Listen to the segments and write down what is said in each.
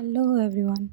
Hello everyone.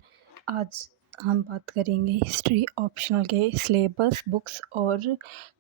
आज हम बात करेंगे हिस्ट्री ऑप्शनल के सिलेबस बुक्स और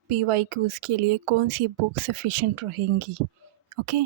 पीवाईक्यूज़ के लिए कौन सी बुक सफिशिएंट रहेंगी। ओके,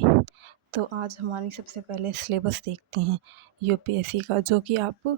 तो आज हमारी सबसे पहले सिलेबस देखते हैं यूपीएससी का, जो कि आप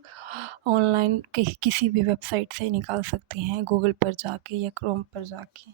ऑनलाइन किसी भी वेबसाइट से निकाल सकते हैं, गूगल पर जाके या क्रोम पर जाके।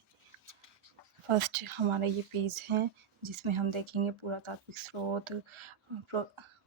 फर्स्ट हमारा ये पेज है जिसमें हम देखेंगे पुरातात्विक स्रोत,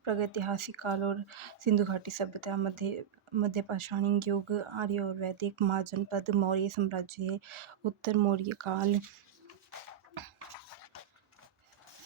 प्रागैतिहासिक काल और सिंधु घाटी सभ्यता, मध्य पाषाणिक युग, आर्य और वैदिक, महाजनपद, मौर्य साम्राज्य, उत्तर मौर्य काल।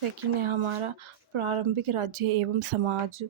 सेकंड है हमारा प्रारंभिक राज्य एवं समाज,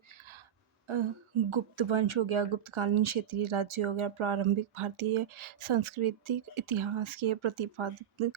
गुप्त वंश हो गया, गुप्तकालीन क्षेत्रीय राज्य हो गया, प्रारंभिक भारतीय सांस्कृतिक इतिहास के प्रतिपादित,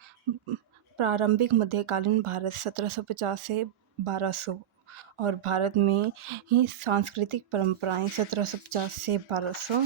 प्रारंभिक मध्यकालीन भारत 1750 से 1200, और भारत में ही सांस्कृतिक परंपराएं 1750 से 1200।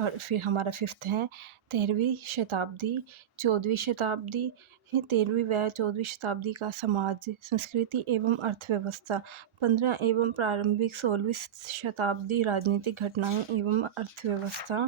और फिर हमारा फिफ्थ है 13वीं शताब्दी 14वीं शताब्दी, 13वीं व 14वीं शताब्दी का समाज, संस्कृति एवं अर्थव्यवस्था। 15 एवं प्रारंभिक 16वीं शताब्दी राजनीतिक घटनाएं एवं अर्थव्यवस्था।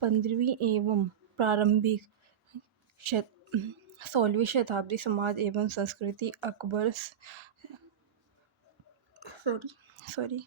15वीं एवं प्रारंभिक 16वीं शताब्दी समाज एवं संस्कृति, अकबर, सॉरी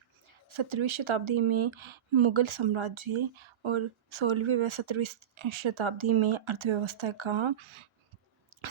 17वीं शताब्दी में मुगल साम्राज्य, और 16वीं व 17वीं शताब्दी में अर्थव्यवस्था का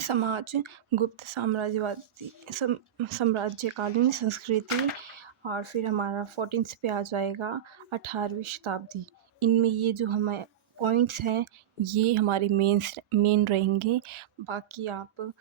समाज, गुप्त साम्राज्यवादी साम्राज्यकालीन संस्कृति। और फिर हमारा 14th पे आ जाएगा 18वीं शताब्दी। इनमें ये जो हमारे पॉइंट्स हैं ये हमारे मेन रहेंगे। बाकी आप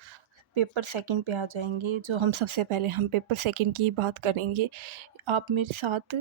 पेपर सेकंड पे आ जाएंगे, जो हम सबसे पहले हम पेपर सेकंड की बात करेंगे। आप मेरे साथ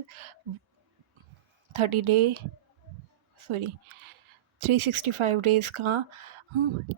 365 डेज़ का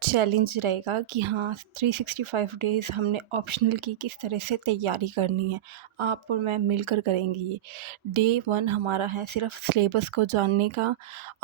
चैलेंज रहेगा कि हाँ 365 डेज़ हमने ऑप्शनल की किस तरह से तैयारी करनी है। आप और मैं मिलकर करेंगे ये। डे 1 हमारा है सिर्फ सिलेबस को जानने का,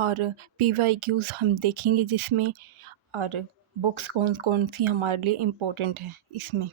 और पीवाईक्यूज़ हम देखेंगे जिसमें, और बुक्स कौन कौन सी हमारे लिए इम्पोर्टेंट है इसमें।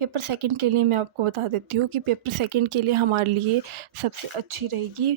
पेपर सेकंड के लिए मैं आपको बता देती हूँ कि पेपर सेकंड के लिए हमारे लिए सबसे अच्छी रहेगी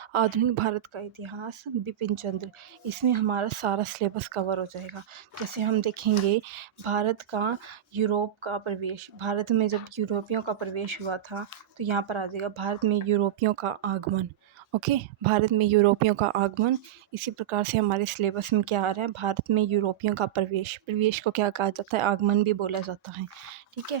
आधुनिक भारत का इतिहास, बिपिन चंद्र। इसमें हमारा सारा सिलेबस कवर हो जाएगा। जैसे हम देखेंगे भारत का यूरोप का प्रवेश, भारत में जब यूरोपियों का प्रवेश हुआ था तो यहाँ पर आ जाएगा भारत में यूरोपियों का आगमन। ओके, भारत में यूरोपियों का आगमन। इसी प्रकार से हमारे सिलेबस में क्या आ रहा है, भारत में यूरोपियों का प्रवेश, प्रवेश को क्या कहा जाता है, आगमन भी बोला जाता है। ठीक है,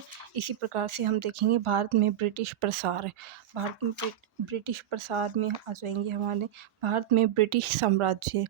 इसी प्रकार से हम देखेंगे भारत में ब्रिटिश प्रसार, भारत में ब्रिटिश प्रसार में आ जाएंगे हमारे भारत में ब्रिटिश साम्राज्य,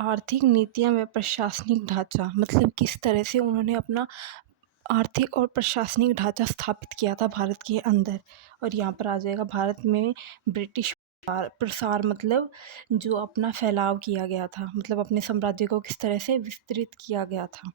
आर्थिक नीतियाँ व प्रशासनिक ढांचा, मतलब किस तरह से उन्होंने अपना आर्थिक और प्रशासनिक ढांचा स्थापित किया था भारत के अंदर। और यहाँ पर आ जाएगा भारत में ब्रिटिश प्रसार, मतलब जो अपना फैलाव किया गया था, मतलब अपने साम्राज्य को किस तरह से विस्तृत किया गया था।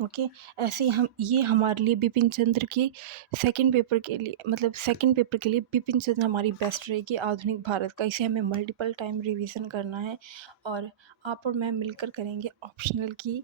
ओके, ऐसे ही हम ये हमारे लिए बिपिन चंद्र की सेकंड पेपर के लिए, मतलब सेकंड पेपर के लिए बिपिन चंद्र हमारी बेस्ट रहेगी आधुनिक भारत का। इसे हमें मल्टीपल टाइम रिवीजन करना है, और आप और मैं मिलकर करेंगे ऑप्शनल की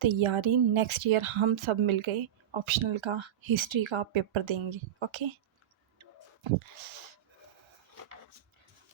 तैयारी। नेक्स्ट ईयर हम सब मिल गए ऑप्शनल का हिस्ट्री का पेपर देंगे। ओके,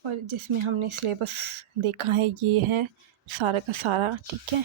और जिसमें हमने सिलेबस देखा है ये है सारा का सारा। ठीक है,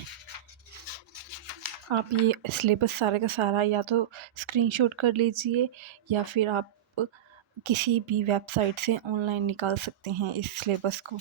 आप ये सिलेबस सारा का सारा या तो स्क्रीनशॉट कर लीजिए या फिर आप किसी भी वेबसाइट से ऑनलाइन निकाल सकते हैं इस सिलेबस को।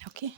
ओके,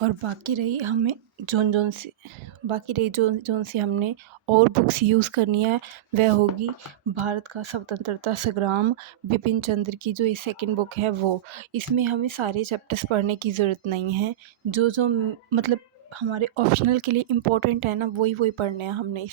और बाकी रही हमें जोन सी हमने और बुक्स यूज़ करनी है, वह होगी भारत का स्वतंत्रता संग्राम, बिपिन चंद्र की जो ये सेकंड बुक है वो। इसमें हमें सारे चैप्टर्स पढ़ने की ज़रूरत नहीं है, जो मतलब हमारे ऑप्शनल के लिए इम्पोर्टेंट है ना, वही पढ़ने हैं हमने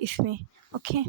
इसमें। ओके,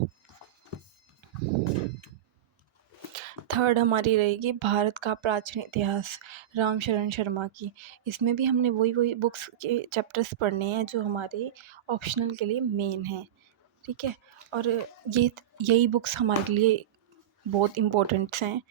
थर्ड हमारी रहेगी भारत का प्राचीन इतिहास, रामशरण शर्मा की। इसमें भी हमने वही बुक्स के चैप्टर्स पढ़ने हैं जो हमारे ऑप्शनल के लिए मेन हैं। ठीक है, और यही बुक्स हमारे लिए बहुत इम्पोर्टेंट्स हैं,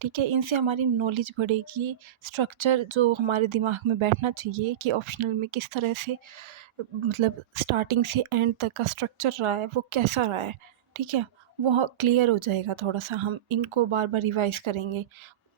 ठीक है। इनसे हमारी नॉलेज बढ़ेगी, स्ट्रक्चर जो हमारे दिमाग में बैठना चाहिए कि ऑप्शनल में किस तरह से मतलब स्टार्टिंग से एंड तक का स्ट्रक्चर रहा है वो कैसा रहा है, ठीक है, वो क्लियर हो जाएगा। थोड़ा सा हम इनको बार बार रिवाइज करेंगे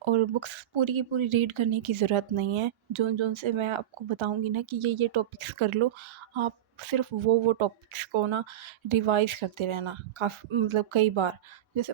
और बुक्स पूरी की पूरी रीड करने की ज़रूरत नहीं है। जोन जोन से मैं आपको बताऊंगी ना कि ये टॉपिक्स कर लो, आप सिर्फ वो टॉपिक्स को ना रिवाइज करते रहना काफ़ी मतलब कई बार। जैसे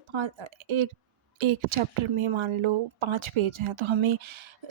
एक एक चैप्टर में मान लो 5 पेज हैं, तो हमें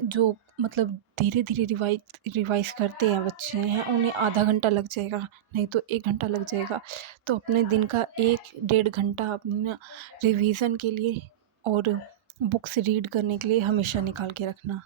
जो मतलब धीरे धीरे रिवाइज करते हैं बच्चे हैं उन्हें आधा घंटा लग जाएगा, नहीं तो 1 घंटा लग जाएगा। तो अपने दिन का 1 डेढ़ घंटा अपना रिवीजन के लिए और बुक्स रीड करने के लिए हमेशा निकाल के रखना।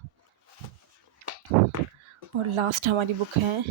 और लास्ट हमारी बुक है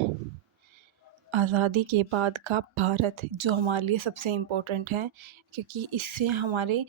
आज़ादी के बाद का भारत, जो हमारे लिए सबसे इम्पोर्टेंट है, क्योंकि इससे हमारे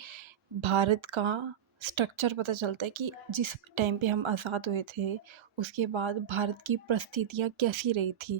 भारत का स्ट्रक्चर पता चलता है कि जिस टाइम पे हम आज़ाद हुए थे उसके बाद भारत की परिस्थितियाँ कैसी रही थी,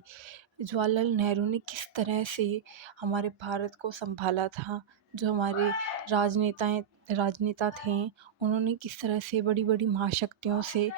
जवाहरलाल नेहरू ने किस तरह से हमारे भारत को संभाला था, जो हमारे राजनेता थे उन्होंने किस तरह से बड़ी बड़ी महाशक्तियों से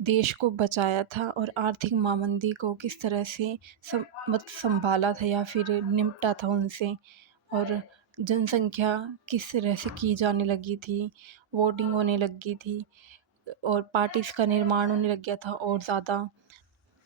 देश को बचाया था और आर्थिक महामंदी को किस तरह से संभाला था या फिर निपटा था उनसे, और जनसंख्या किस तरह से की जाने लगी थी, वोटिंग होने लगी थी और पार्टीज़ का निर्माण होने लग गया था और ज़्यादा।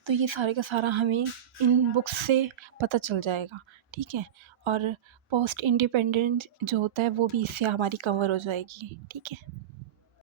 तो ये सारे का सारा हमें इन बुक्स से पता चल जाएगा, ठीक है। और पोस्ट इंडिपेंडेंट जो होता है वो भी इससे हमारी कवर हो जाएगी, ठीक है।